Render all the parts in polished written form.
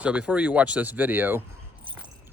So before you watch this video,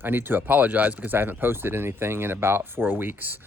I need to apologize because I haven't posted anything in about 4 weeks.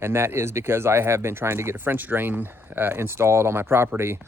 And that is because I have been trying to get a French drain installed on my property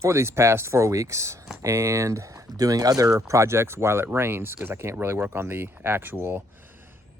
for these past 4 weeks and doing other projects while it rains because I can't really work on the actual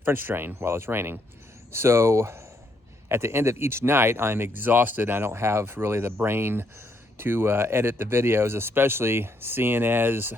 French drain while it's raining. So at the end of each night, I'm exhausted. I don't have really the brain to edit the videos, especially seeing as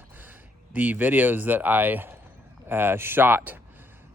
the videos that I shot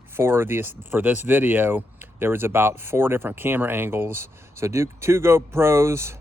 for this video, there was about 4 different camera angles. So 2 GoPros,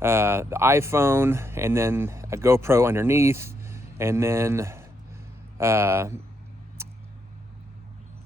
the iPhone, and then a GoPro underneath, and then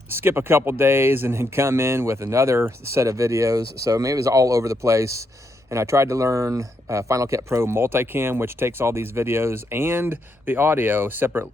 skip a couple days and then come in with another set of videos. So maybe it was all over the place. And I tried to learn Final Cut Pro Multicam, which takes all these videos and the audio separate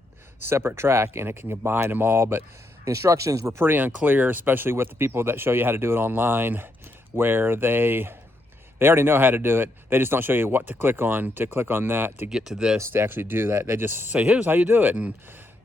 track, and it can combine them all. But the instructions were pretty unclear, especially with the people that show you how to do it online, where they already know how to do it. They just don't show you what to click on that to get to this, to actually do that. They just say, here's how you do it, and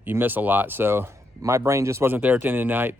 you miss a lot. So my brain just wasn't there at the end of the night.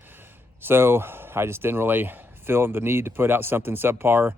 So I just didn't really feel the need to put out something subpar.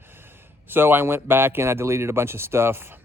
So I went back and I deleted a bunch of stuff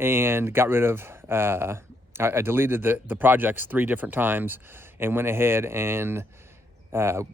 and got rid of, I deleted the projects 3 different times and went ahead and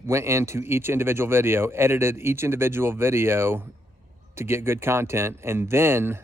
went into each individual video, edited each individual video to get good content, and then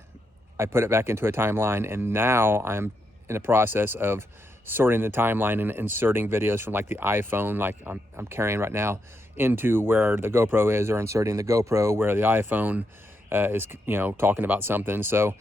I put it back into a timeline. And now I'm in the process of sorting the timeline and inserting videos from like the iPhone, like I'm carrying right now, into where the GoPro is, or inserting the GoPro where the iPhone is, talking about something. So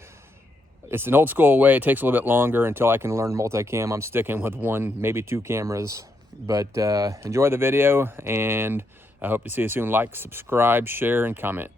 it's an old school way. It takes a little bit longer until I can learn multicam. I'm sticking with 1, maybe 2 cameras, but enjoy the video, and I hope to see you soon. Like, subscribe, share, and comment.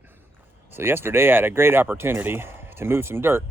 So yesterday I had a great opportunity to move some dirt.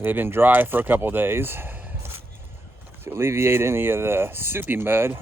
They've been dry for a couple days. To alleviate any of the soupy mud,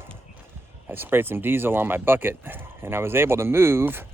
I sprayed some diesel on my bucket, and I was able to move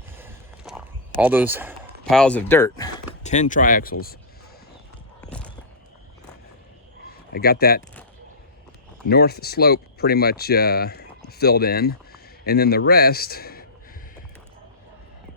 all those piles of dirt, 10 triaxles. I got that north slope pretty much filled in, and then the rest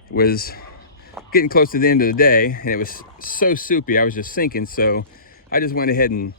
was getting close to the end of the day, and it was so soupy I was just sinking. So I just went ahead and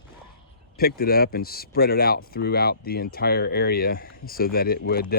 picked it up and spread it out throughout the entire area so that it would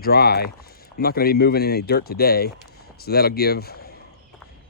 dry. I'm not going to be moving any dirt today, so that'll give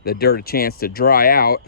the dirt a chance to dry out,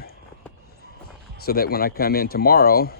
so that when I come in tomorrow,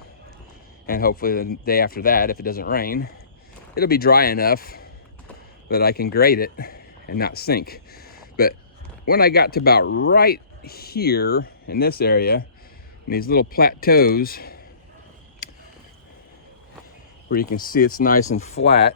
and hopefully the day after that, if it doesn't rain, it'll be dry enough that I can grade it and not sink. But when I got to about right here in this area, in these little plateaus where you can see it's nice and flat,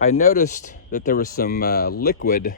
I noticed that there was some liquid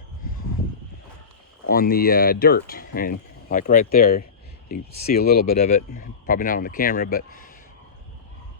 on the dirt, and like right there you can see a little bit of it, probably not on the camera, but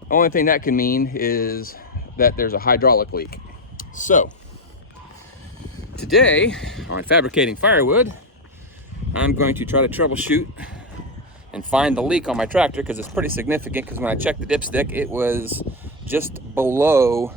the only thing that can mean is that there's a hydraulic leak. So today on Fabricating Firewood, I'm going to try to troubleshoot and find the leak on my tractor, because it's pretty significant, because when I checked the dipstick, it was just below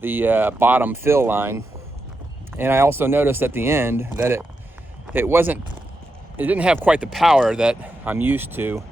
the bottom fill line. And I also noticed at the end that it didn't have quite the power that I'm used to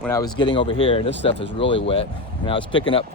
when I was getting over here. This stuff is really wet, and I was picking up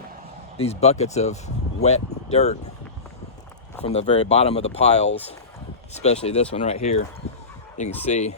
these buckets of wet dirt from the very bottom of the piles, especially this one right here. You can see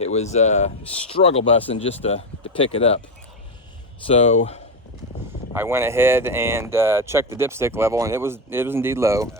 it was struggle busting just to pick it up. So I went ahead and checked the dipstick level, and it was indeed low.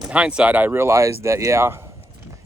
In hindsight, I realized that, yeah,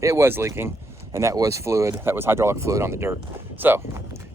it was leaking, and that was fluid. That was hydraulic fluid on the dirt. So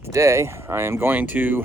today I am going to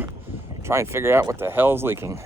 try and figure out what the hell's leaking.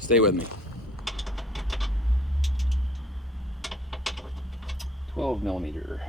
Stay with me. 12 millimeter.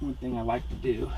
One thing I like to do,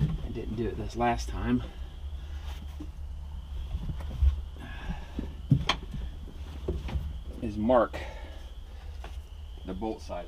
I didn't do it this last time, is mark the bolt size.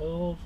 12mm.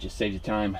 Just saves you time.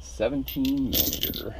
$17.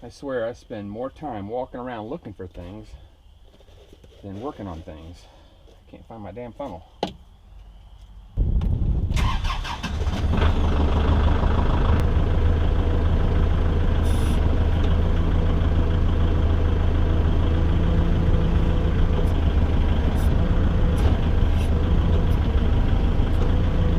I swear I spend more time walking around looking for things than working on things. I can't find my damn funnel.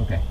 Okay.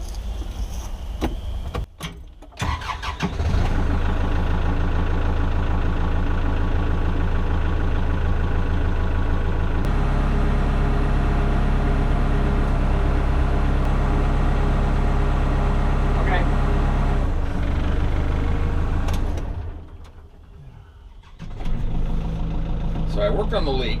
So I worked on the leak.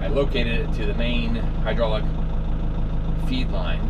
I located it to the main hydraulic feed line.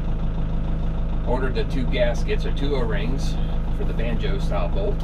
Ordered the 2 gaskets or 2 O-rings for the banjo style bolt.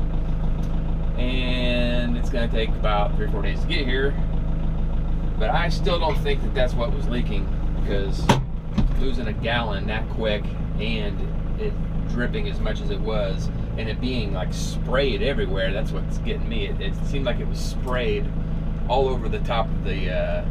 And it's going to take about 3 or 4 days to get here. But I still don't think that that's what was leaking, because losing a gallon that quick and it dripping as much as it was and it being like sprayed everywhere, that's what's getting me. It seemed like it was sprayed all over the top of the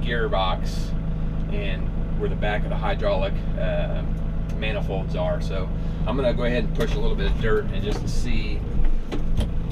gearbox and where the back of the hydraulic manifolds are. So I'm gonna go ahead and push a little bit of dirt and just to see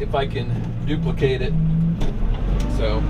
if I can duplicate it. So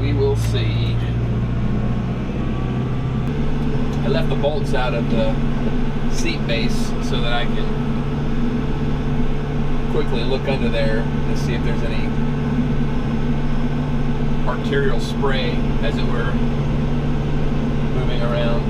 we will see. I left the bolts out of the seat base so that I can quickly look under there and see if there's any arterial spray, as it were, moving around.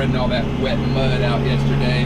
spreading all that wet mud out yesterday.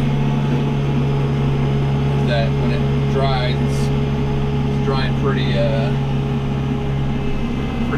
That when it dries, it's drying pretty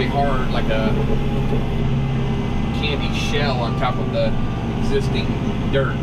hard, like a candy shell on top of the existing dirt.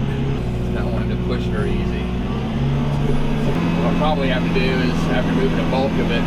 Not wanting to push very easy. What I'll probably have to do is, after moving the bulk of it,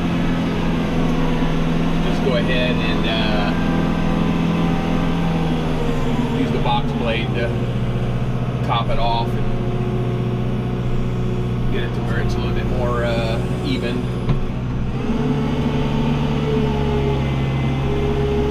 just go ahead and use the box blade to top it off and get it to where it's a little bit more even.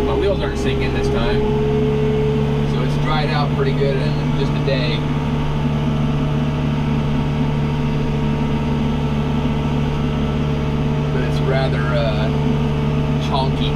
My wheels aren't sinking this time, so it's dried out pretty good in just a day. But it's rather chonky.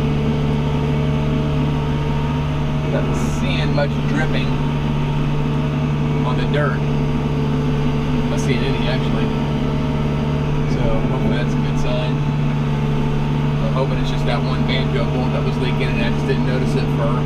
I'm not seeing much dripping on the dirt. I'm not seeing any actually. So hopefully that's a good sign. I'm hoping it's just that one banjo bolt that was leaking and I just didn't notice it for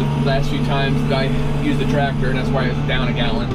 the last few times that I used the tractor, and that's why it was down a gallon.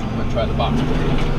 I'm gonna try the box blade.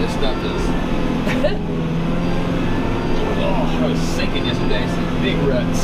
This stuff is oh, I was sinking yesterday, some big ruts.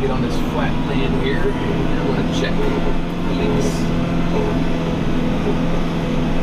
Get on this flat land here. I want to check the leaks.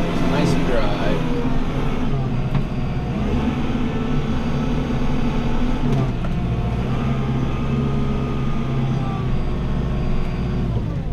It's nice and dry.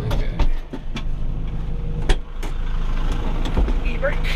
Okay. E-brake.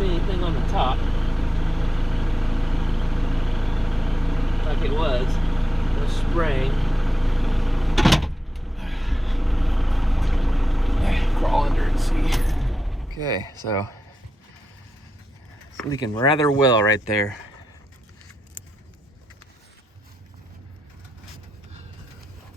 Anything on the top like it was spraying. Crawl under and see. Okay, so it's leaking rather well right there.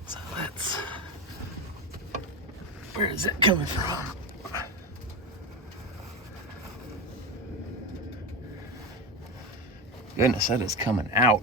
So that's, where is it coming from? Goodness, that is coming out.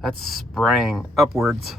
That's spraying upwards.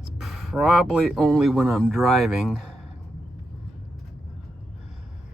It's probably only when I'm driving,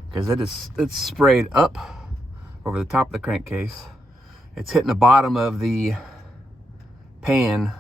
because it's sprayed up over the top of the crankcase. It's hitting the bottom of the pan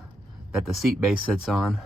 that the seat base sits on.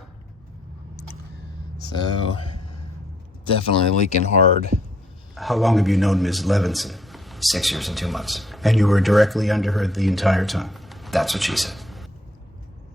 So, definitely leaking hard. How long have you known Ms. Levinson? 6 years and 2 months. And you were directly under her the entire time? That's what she said.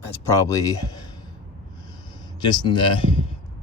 That's probably, just in the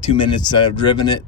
2 minutes that I've driven it,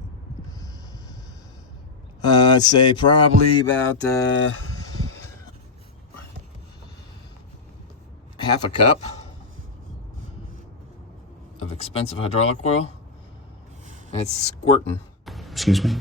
I'd say probably about half a cup of expensive hydraulic oil, and it's squirting. Excuse me?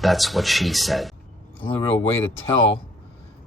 That's what she said. The only real way to tell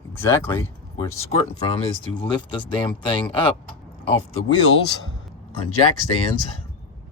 exactly where it's squirting from is to lift this damn thing up off the wheels on jack stands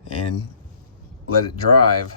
and let it drive.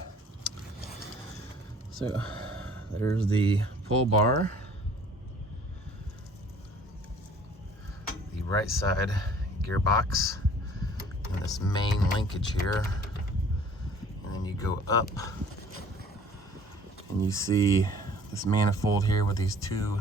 So there's the pull bar, the right side gearbox, and this main linkage here, and then you go up and you see this manifold here with these two,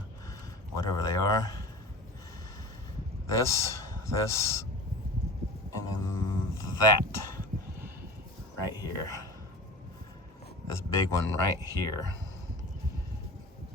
whatever they are, this, and then that right here. This big one right here,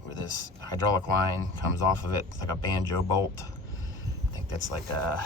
where this hydraulic line comes off of it. It's like a banjo bolt. I think that's like a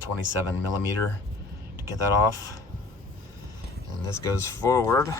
27 millimeter to get that off. And this goes forward.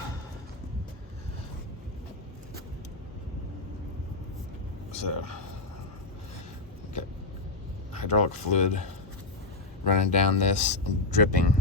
So, got hydraulic fluid running down this and dripping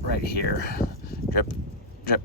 right here. Drip, drip,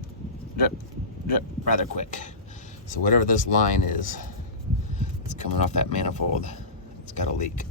drip, drip, rather quick. So whatever this line is, it's coming off that manifold. It's got a leak.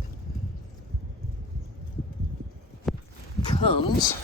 Comes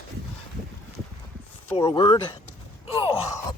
forward. Oh.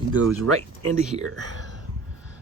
And goes right into here.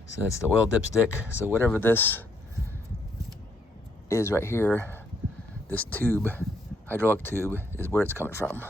So that's the oil dipstick. So whatever this is right here, this tube, hydraulic tube, is where it's coming from.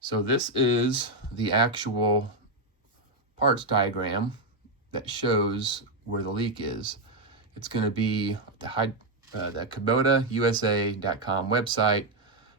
So this is the actual parts diagram that shows where the leak is. It's going to be the KubotaUSA.com website.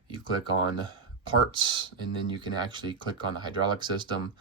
You click on parts, and then you can actually click on the hydraulic system,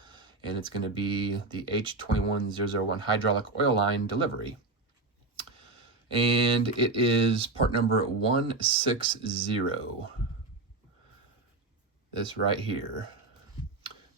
and it's going to be the H21001 hydraulic oil line delivery. And it is part number 160. This right here.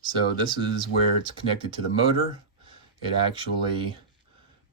So this is where it's connected to the motor. It actually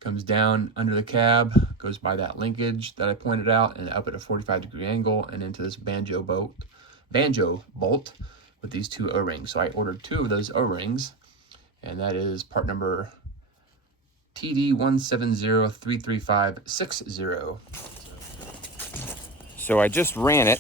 comes down under the cab, goes by that linkage that I pointed out, and up at a 45-degree angle and into this banjo bolt with these two O-rings. So I ordered 2 of those O-rings, and that is part number TD17033560. So I just ran it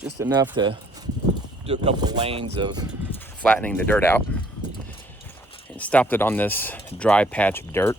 just enough to do a couple lanes of flattening the dirt out, and stopped it on this dry patch of dirt.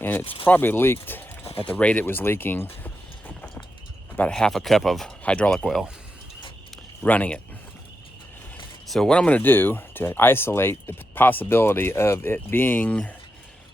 And it's probably leaked at the rate it was leaking about a half a cup of hydraulic oil running it. So what I'm going to do to isolate the possibility of it being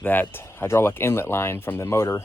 that hydraulic inlet line from the motor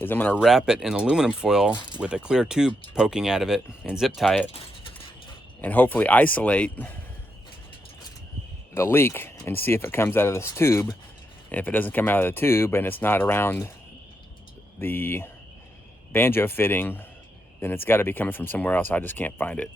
is I'm going to wrap it in aluminum foil with a clear tube poking out of it and zip tie it, and hopefully isolate the leak and see if it comes out of this tube. And if it doesn't come out of the tube and it's not around the banjo fitting, then it's got to be coming from somewhere else. I just can't find it.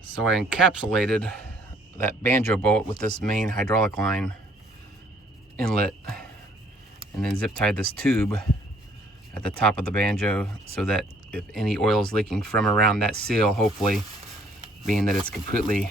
So I encapsulated that banjo bolt with this main hydraulic line inlet, and then zip tied this tube at the top of the banjo so that if any oil is leaking from around that seal, hopefully, being that it's completely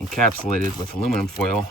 encapsulated with aluminum foil,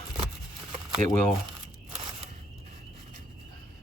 it will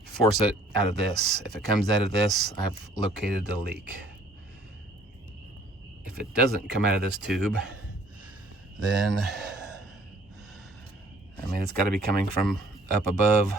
force it out of this. If it comes out of this, I've located the leak. If it doesn't come out of this tube, then, I mean, it's got to be coming from up above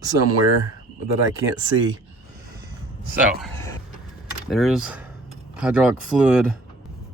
somewhere that I can't see. So, there's hydraulic fluid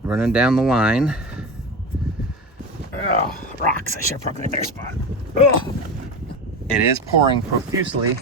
running down the line. Oh, rocks. I should have probably a better spot. Oh. It is pouring profusely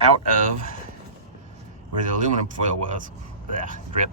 out of where the aluminum foil was. Ugh, drip.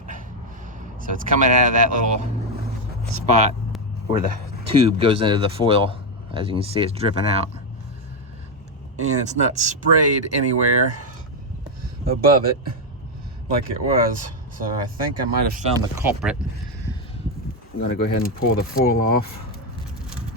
So it's coming out of that little spot where the tube goes into the foil. As you can see, it's dripping out. And it's not sprayed anywhere above it like it was. So I think I might have found the culprit. I'm gonna go ahead and pull the foil off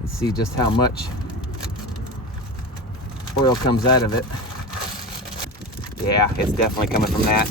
and see just how much oil comes out of it. Yeah, it's definitely coming from that,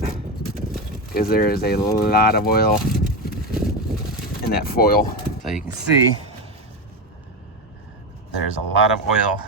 because there is a lot of oil in that foil. So you can see there's a lot of oil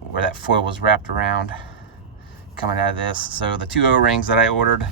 where that foil was wrapped around coming out of this. So the 2 O-rings that I ordered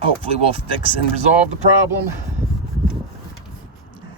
hopefully will fix and resolve the problem.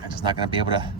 I'm just not going to be able to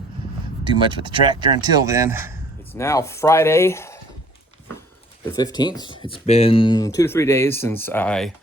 do much with the tractor until then. It's now Friday the 15th. It's been 2 to 3 days since I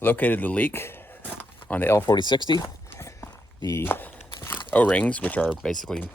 located the leak on the L4060. The O-rings, which are basically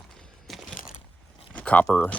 copper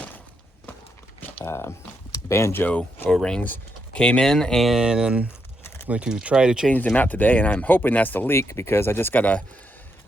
banjo O-rings came in, and I'm going to try to change them out today, and I'm hoping that's the leak, because I just got a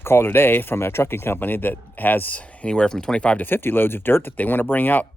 call today from a trucking company that has anywhere from 25 to 50 loads of dirt that they want to bring out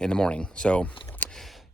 in the morning. So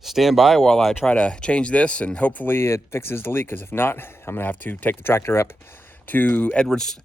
stand by while I try to change this, and hopefully it fixes the leak, because if not, I'm gonna have to take the tractor up to Edwards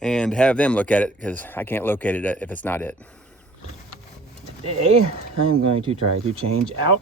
and have them look at it, because I can't locate it if it's not it. Today I'm going to try to change out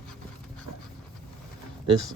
this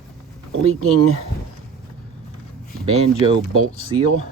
leaking banjo bolt seal.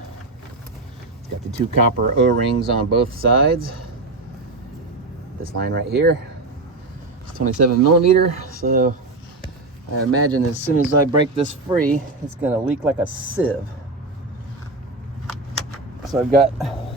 It's got the 2 copper O-rings on both sides. This line right here, it's 27 millimeter, so I imagine as soon as I break this free, it's gonna leak like a sieve. So I've got a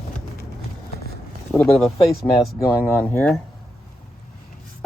little bit of a face mask going on here.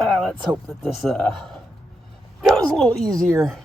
Let's hope that this goes a little easier.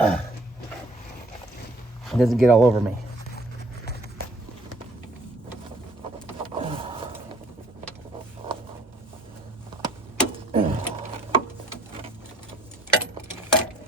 It doesn't get all over me.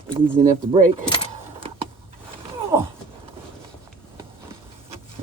It's easy enough to break. Oh.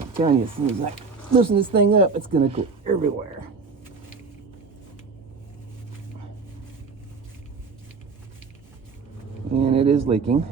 I'm telling you, as soon as I loosen this thing up, it's gonna go everywhere. And it is leaking.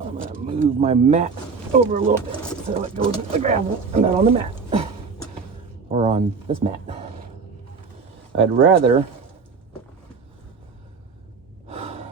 I'm gonna move my mat over a little bit so it goes in the gravel and not on the mat, or on this mat. I'd rather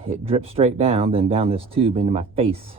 it drip straight down than down this tube into my face.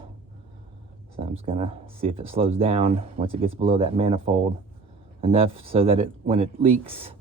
So I'm just gonna see if it slows down once it gets below that manifold enough so that when it leaks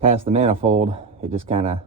past the manifold, it just kind of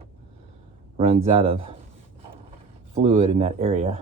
runs out of fluid in that area.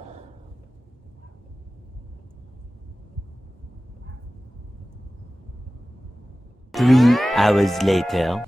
Three hours later.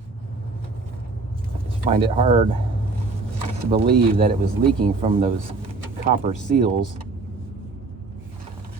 I just find it hard to believe that it was leaking from those copper seals.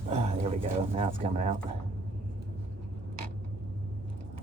There we go. Now it's coming out.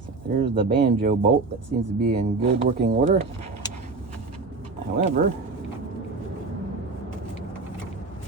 So there's the banjo bolt that seems to be in good working order. However,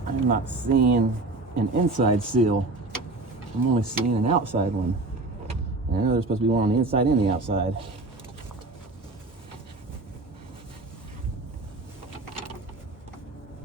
I'm not seeing an inside seal. I'm only seeing an outside one. And I know there's supposed to be one on the inside and the outside.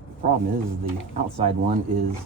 The problem is the outside one is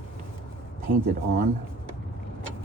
painted on.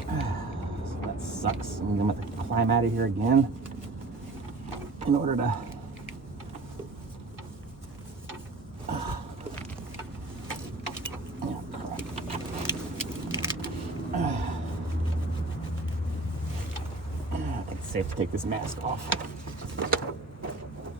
So that sucks. I'm gonna have to climb out of here again in order to safe to take this mask off.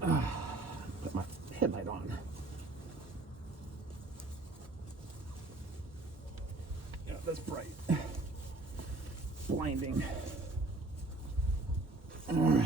Put my headlight on. Yeah, that's bright. Blinding. You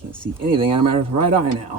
can't see anything out of my right eye now.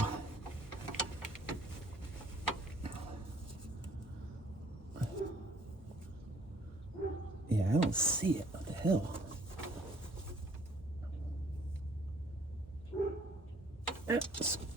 Yeah, I don't see it. What the hell?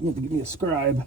You have to give me a scribe.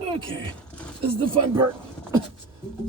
Okay, this is the fun part.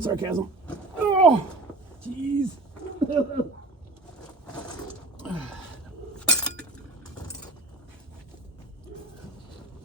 Sarcasm. Oh, jeez.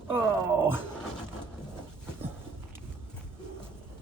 Oh.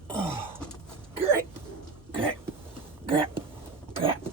Oh. Great. Great. Crap. Crap.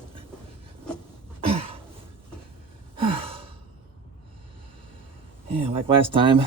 Yeah, like last time,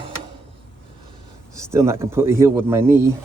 still not completely healed with my knee.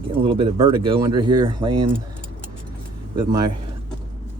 Getting a little bit of vertigo under here, laying with my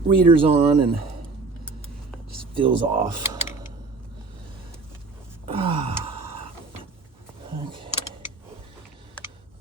readers on, and just feels off. Okay,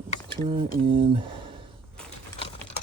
let's try and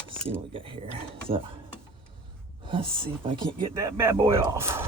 see what we got here. So let's see if I can't get that bad boy off.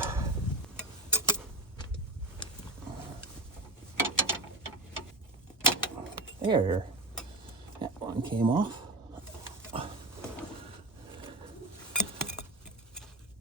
There, that one came off.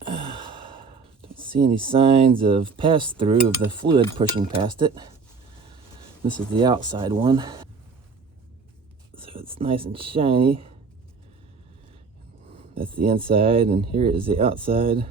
Don't see any signs of pass-through of the fluid pushing past it. This is the outside one. So it's nice and shiny. That's the inside, and here is the outside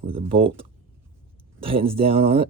where the bolt tightens down on it.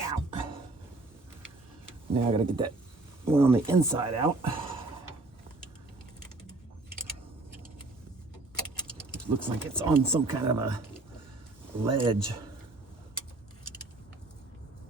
Ow. Now I gotta get that one on the inside out. Which looks like it's on some kind of a ledge.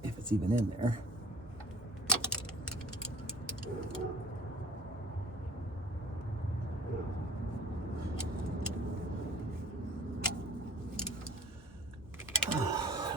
If it's even in there.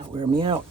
Wear me out.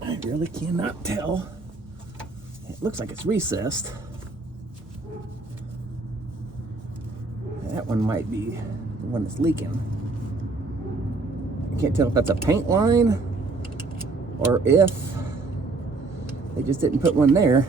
I really cannot tell. It looks like it's recessed. That one might be the one that's leaking. I can't tell if that's a paint line or if they just didn't put one there.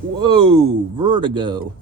Whoa, vertigo.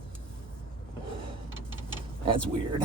That's weird.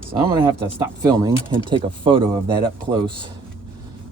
So I'm gonna have to stop filming and take a photo of that up close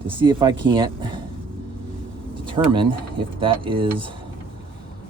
to see if I can't determine if that is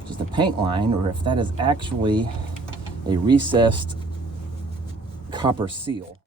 just a paint line or if that is actually a recessed copper seal.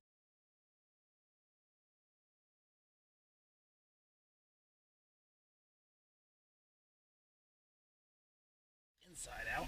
Inside out.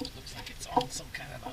Looks like it's on some kind of a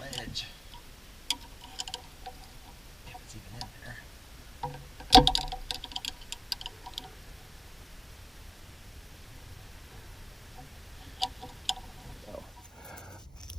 ledge. If it's even in there. So,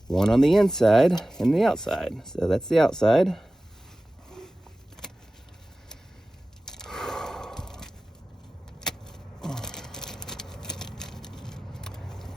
one on the inside and the outside. So that's the outside.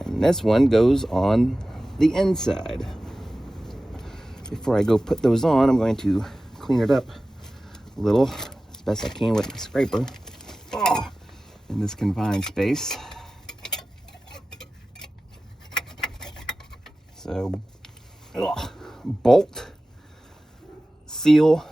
And this one goes on the inside. Before I go put those on, I'm going to clean it up a little as best I can with my scraper in this confined space. So, bolt, seal,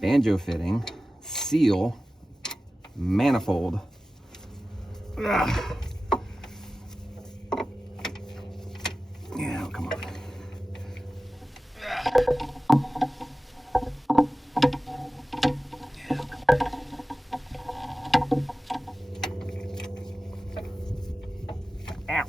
banjo fitting, seal, manifold. Yeah, come on. Ow.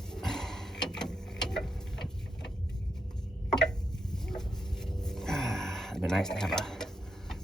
It'd be nice to have a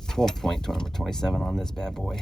12-point number 27 on this bad boy.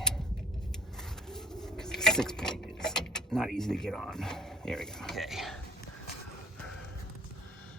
Because the 6-point is not easy to get on. There we go. Okay.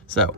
So,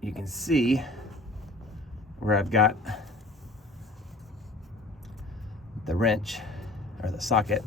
you can see where I've got the wrench or the socket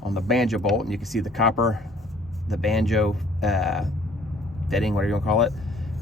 on the banjo bolt, and you can see the copper, the banjo fitting, whatever you want to call it,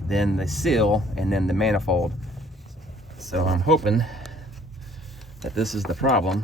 then the seal, and then the manifold. So I'm hoping that this is the problem.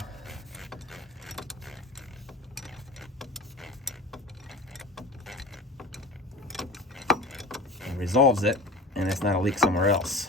Resolves it, and it's not a leak somewhere else.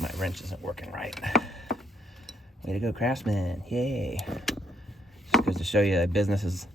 My wrench isn't working right. Way to go, craftsman. Yay. Just goes to show you a business's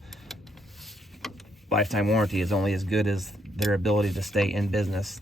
lifetime warranty is only as good as their ability to stay in business.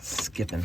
Skipping.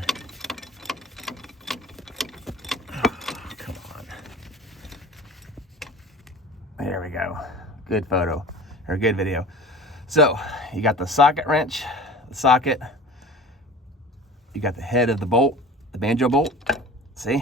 Come on. There we go. Good photo, or good video. So, you got the socket wrench, the socket, you got the head of the bolt, the banjo bolt, see?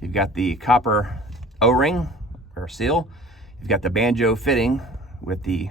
You've got the copper O-ring, or seal. You've got the banjo fitting with the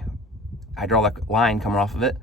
hydraulic line coming off of it.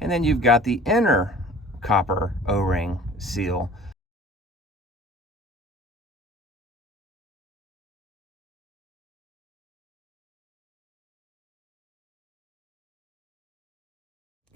And then you've got the inner copper O-ring seal.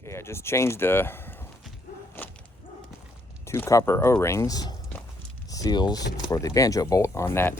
Okay, I just changed the 2 copper O-rings. seals for the banjo bolt on that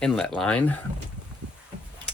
inlet line.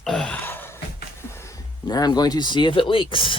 Now I'm going to see if it leaks.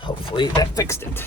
Hopefully that fixed it.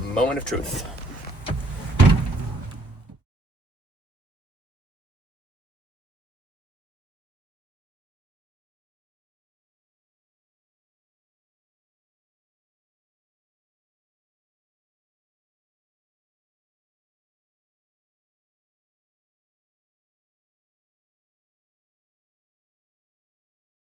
Moment of truth.